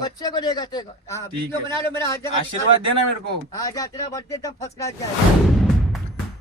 बच्चे को देगा तेरे को। हाँ, ठीक वीडियो है। बना लो, मेरा हर जगह आशीर्वाद देना मेरे को। दिखा दो। हाँ, जा तेरा बर्थडे एकदम फर्स्ट क्लास जाएगा।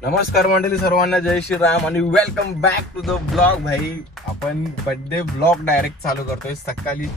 नमस्कार मंडळी सर्वांना, जय श्रीराम आणि welcome back to the blog. भाई आपण बर्थडे ब्लॉग डायरेक्ट चालू करतोय सकाळी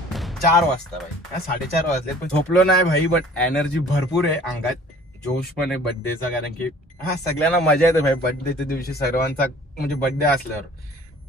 4 वाजता. भाई 4:30 वाजले, पण झोपलो नाही भाई. बट एनर्जी भरपूर आहे अंगात, जोश पण आहे बर्थडेचा. कारण की सगळ्यांना मजा येते भाई बर्थडेच्या दिवशी, सर्वांचा म्हणजे बर्थडे असल्यावर.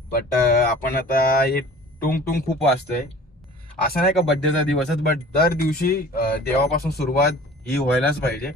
बट आपण आता हे टुंग टुंग खूप वाजतोय. असं नाही का बर्थडेचा दिवसच, बट दर दिवशी देवापासून सुरुवात ही व्हायलाच पाहिजे.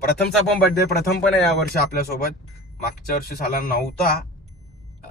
प्रथमचा पण बर्थडे, प्रथम पण आहे यावर्षी आपल्यासोबत. मागच्या वर्षी साला नव्हता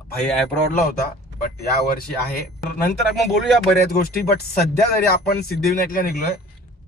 भाई, ॲब्रॉडला होता, बट या वर्षी आहे. नंतर आपण बोलूया बऱ्याच गोष्टी. बट सध्या जरी आपण सिद्धिविनायकला निघलोय,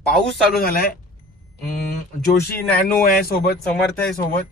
पाऊस चालू झालाय. जोशी नॅनो आहे सोबत, समर्थ आहे सोबत,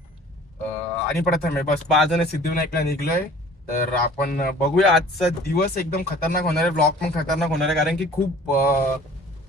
आणि प्रथम आहे. बस 5 जण सिद्धिविनायकला निघलोय. तर आपण बघूया, आजचा दिवस एकदम खतरनाक होणार आहे, ब्लॉग पण खतरनाक होणार आहे. कारण की खूप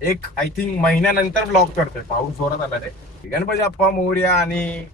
एक आय थिंक महिन्यानंतर ब्लॉग करतोय. पाऊस जोरात आला रे. गणपती बाप्पा मोरया. आणि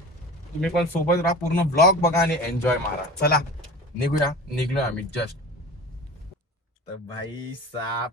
तुम्ही पण सोबत राहा, पूर्ण ब्लॉग बघा आणि एन्जॉय मारा. चला निघूया. निघलो आम्ही जस्ट. तर भाई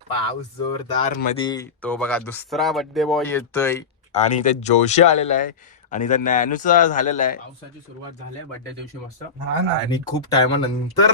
पाऊस जोरदार मध्ये, तो बघा दुसरा बर्थडे बॉय येतोय. आणि ते जोशी आलेला आहे, आणि त्या नॅनूचा झालेला आहे. पावसाची सुरुवात झाली आहे बर्थडे दिवशी मस्त. आणि खूप टायमानंतर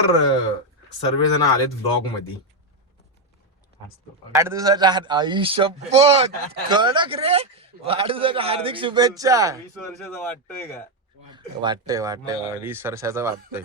सर्वजण आलेत ब्लॉग मध्ये. 8 दिवसाच्या आई शपथ कडक रे. वाढदिवसाच्या हार्दिक शुभेच्छा. 20 वर्षाचा वाटतोय का? वाटतंय 20 वर्षाचा वाटतंय.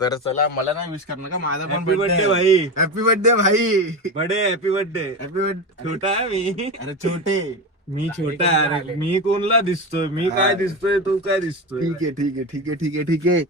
तर चला, मला नाही विश करणार का? माझा पण हॅपी बर्थडे बर्थडे भाई. हॅपी बर्थडे भाई. बडे हॅपी बर्थडे. Happy birthday. छोटा आहे मी. अरे छोटे. मी छोटा आहे. अरे मी कोणला दिसतोय? मी काय दिसतोय? तू काय दिसतोय? ठीक आहे ठीक आहे ठीक आहे ठीक आहे ठीक आहे.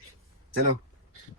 चलो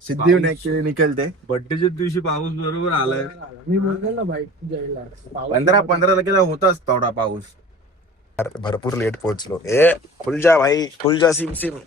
सिद्धिविनायक निकलते. बर्थडेच्या दिवशी पाऊस बरोबर आलाय. मी बोललो ना बाईक जायला 15 तारखेला होताच तेवढा पाऊस. भरपूर लेट पोहोचलो. ए खुलजा भाई, खुलजा सिम सिम.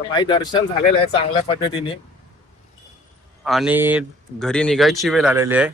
भाई दर्शन झालेलं आहे चांगल्या पद्धतीने, आणि घरी निघायची वेळ आलेली आहे.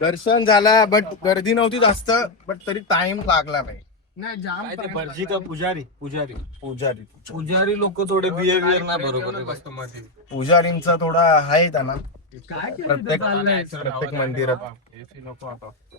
दर्शन झाला, बट गर्दी नव्हती जास्त, बट तरी टाइम लागला भाई. नाही जाम काय ते भटजी का पुजारी? पुजारी पुजारी पुजारी लोक थोडे बिहेवियर ना बरोबर आहे. पुजारींचा थोडा आहे त्यांना काय केलं प्रत्येक इथं चाललंय? प्रत्येक मंदिरात.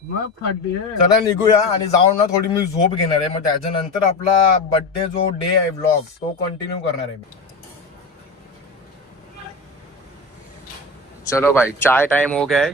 मग फाटली चला निघूया आणि जाऊन ना थोडी मी झोप घेणार आहे. मग त्याच्यानंतर आपला बर्थडे जो डे आहे व्लॉग तो कंटिन्यू करणार आहे मी. चलो भाई, चाय टाइम हो गया है.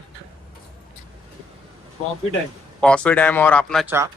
Coffee time. कॉफी टाइम और अपना चा.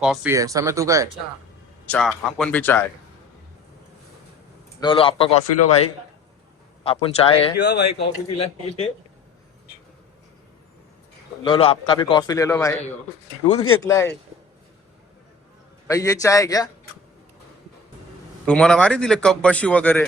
कॉफी है समय, तू काय चा. अपन भी चाय. लो आपका कॉफी लो भाई. आपण चाय है. किंवा भाई कॉफी पिला गेले. लो आपका भी कॉफी ले लो भाई. दूध घेतलाय भाई. ये चाय क्या तुम्हाला भारी दिले कप बशी वगैरे.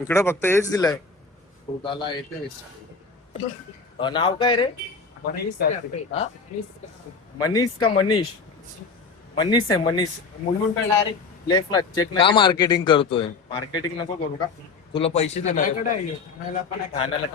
इकडे फक्त हेच दिलंय. नाव काय रे? मनीष का मनीष? मनीष आहे मनीष. मुलगून काय डायरेक्ट लेफ्टला चेक का मार्केटिंग करतोय? मार्केटिंग नको करू का? तुला पैसे देणार. खाण्याला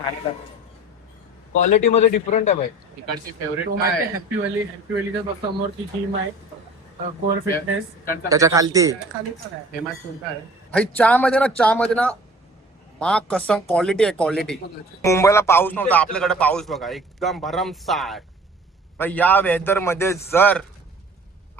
क्वालिटी मध्ये डिफरंट आहे भाई. इकडची फेवरेट हॅपी व्हॅलीच्या समोरची जिम आहे कोर फिटनेस. त्याच्या खालती खाली पण आहे. फेमस कोणता आहे भाई? चहा मध्ये ना मा कसम क्वालिटी आहे, क्वालिटी. मुंबईला पाऊस नव्हता, आपल्याकडे पाऊस बघा एकदम भरमसाठ. भाई या वेदर मध्ये जर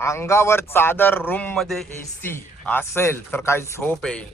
अंगावर चादर, रूम मध्ये एसी असेल तर काय झोप येईल.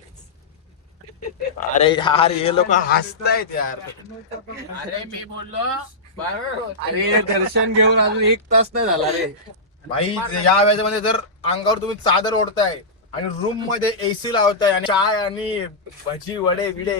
अरे यार हे लोक हसतायत यार. अरे मी बोललो अरे दर्शन घेऊन अजून 1 तास नाही झाला रे भाई. या वेदर मध्ये जर अंगावर तुम्ही चादर ओढताय आणि रूम मध्ये एसी लावताय आणि चाय आणि भजी वडे विडे,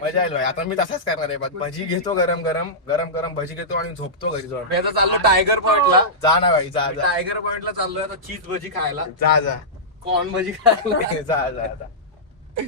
मजा येईल भाई. आता मी तसाच करणार आहे. भजी घेतो गरम गरम गरम गरम भजी घेतो आणि झोपतो घरी जाऊन. मी आता चाललो टायगर पॉइंटला. जा ना भाई, जा जा टायगर पॉइंटला चाललोय आता चीज भजी खायला. जा जा कॉर्न भजी खायला. जा जा जा.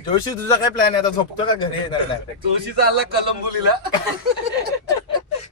जोशी तुझा काय प्लॅन आहे आता? झोपतो का घरी येणार डायरेक्ट? जोशी चालला कलंबुलीला.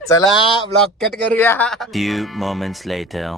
चला ब्लॉग कट करूया. Few moments later.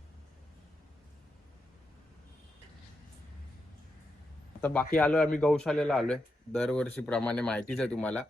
आता बाकी आलोय आम्ही गौशालेला आलोय. दरवर्षी प्रमाणे माहितीच आहे तुम्हाला.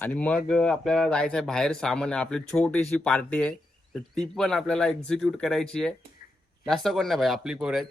आणि मग आपल्याला जायचं आहे बाहेर. सामान आहे, आपली छोटीशी पार्टी आहे, तर ती पण आपल्याला एक्झिक्यूट करायची आहे. जास्त कोण नाही भाई, आपली पोर आहेत.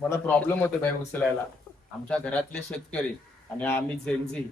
मला प्रॉब्लेम होतो भाई उचलायला. आमच्या घरातले शेतकरी आणि आम्ही जेनझी.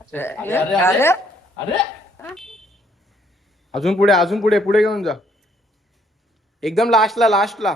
अरे अरे अरे अरे अजून पुढे पुढे घेऊन जा. एकदम लास्टला.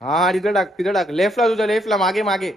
हा तिथे टाक लेफ्टला तुझ्या लेफ्टला मागे.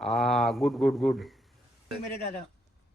हाँ गुड. मेरे दादा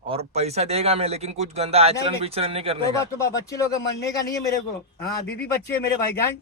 और पैसा देगा मैं, लेकिन कुछ गंदा आचरण विचरण नहीं करने का. तो बच्चे लोग मरने का नहीं है मेरे को. हाँ बीवी बच्चे है मेरे भाईजान,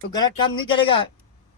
तो गलत काम नहीं करेगा.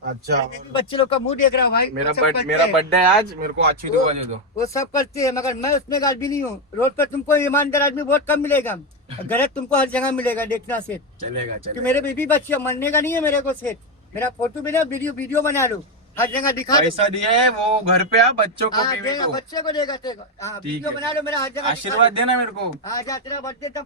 अच्छा बीवी बच्चे लोग का मुंह देख रहा हूँ भाई. मेरा सब करते मेरा हैं. बर्थडे है आज, मेरे को अच्छी दुआ दे दो. वो सब करते हैं मगर मैं उसमें गाल भी नहीं हूँ. रोड पर तुमको ईमानदार आदमी बहुत कम मिलेगा, गलत तुमको हर जगह मिलेगा. देखना सेठ चलेगा कि मेरे बीवी बच्चे मरने का नहीं है मेरे को. सेठ मेरा फोटो भी ना वीडियो बना लो, हर जगह दिखा दो. पैसा दिया है वो घर पे आ, बच्चों को हाँ, बीवी देगा, को बच्चे को देगा तेरे को. हाँ ठीक वीडियो है. बना लो, मेरा हर जगह दिखा आशीर्वाद दो. देना मेरे को. हाँ जा तेरा बर्थडे एकदम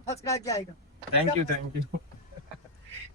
फर्स्ट क्लास जाएगा. थँक्यू.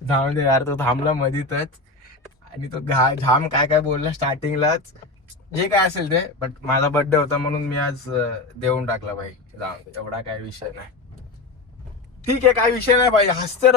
जाऊ दे यार, तो थांबला मधीतच आणि तो झाम काय बोलला स्टार्टिंगलाच. जे काय असेल ते, बट माझा बर्थडे होता म्हणून मी आज देऊन टाकला भाई. जाऊ दे, एवढा काय विषय नाही. ठीक आहे, काय विषय नाही भाई. हसाते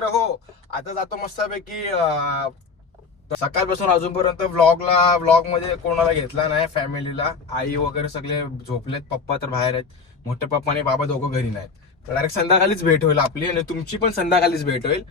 रहो. आता जातो मस्तपैकी. सकाळपासून अजूनपर्यंत व्लॉग मध्ये कोणाला घेतला नाही. फॅमिलीला आई वगैरे सगळे झोपलेत, पप्पा तर बाहेर आहेत. मोठे पप्पा आणि बाबा दोघं घरी नाहीत. तर डायरेक्ट संध्याकाळीच भेट होईल आपली, आणि तुमची पण संध्याकाळीच भेट होईल.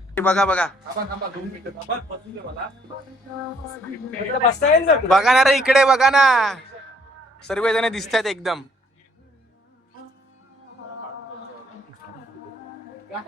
बघा ना रे, इकडे बघा ना, सर्वजण दिसतात एकदम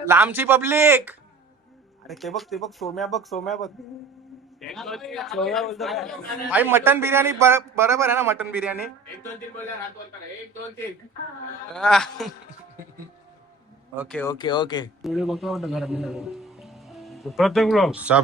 लांबची पब्लिक. अरे ते बघ सोम्या बघ. भाई मटन बिर्याणी बरोबर आहे ना? Mutton biryani 1 2 3 okay. प्रत्येक ब्लॉग सब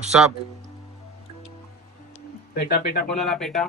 पेटा कोणाला पेटा.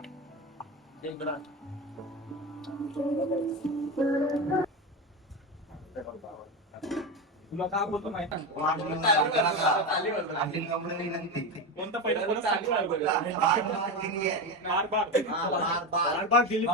तुला काय बोलतो माहिती आहे? कोणता पहिला कोणता चालू आहे बरं? बार दिली.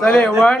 चले 1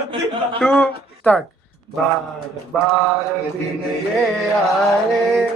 2 स्टार्ट. बार दिन ये आए,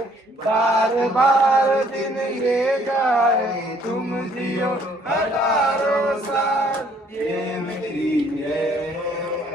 बार दिन ये गाए, तुम जियो हजारों साल, ये मेरी है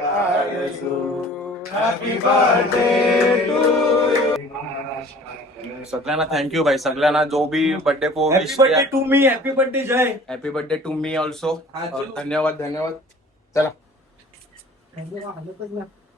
आरज़ू. Happy birthday to you. सगळ्यांना थँक्यू भाई, सगळ्यांना जो भी बर्थडे को विश किया. To me, happy birthday Jay. Happy birthday to me also. धन्यवाद. चला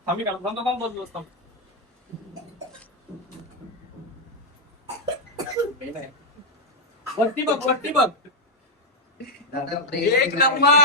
आम्ही काम बोलतो असतो. वरती बघ. एक नंबर.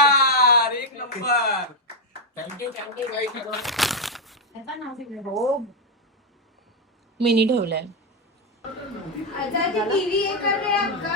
थँक्यू भाई. मिनी ठेवलाय. टीवी ये कर रहे हैं आपका.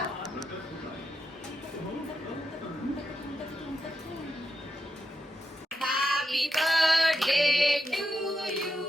Happy birthday to you.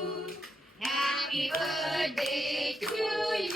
Happy birthday to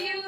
you.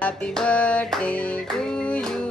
Happy birthday to you.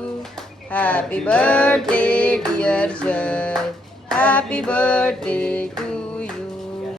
Happy birthday dear Jai. Happy birthday to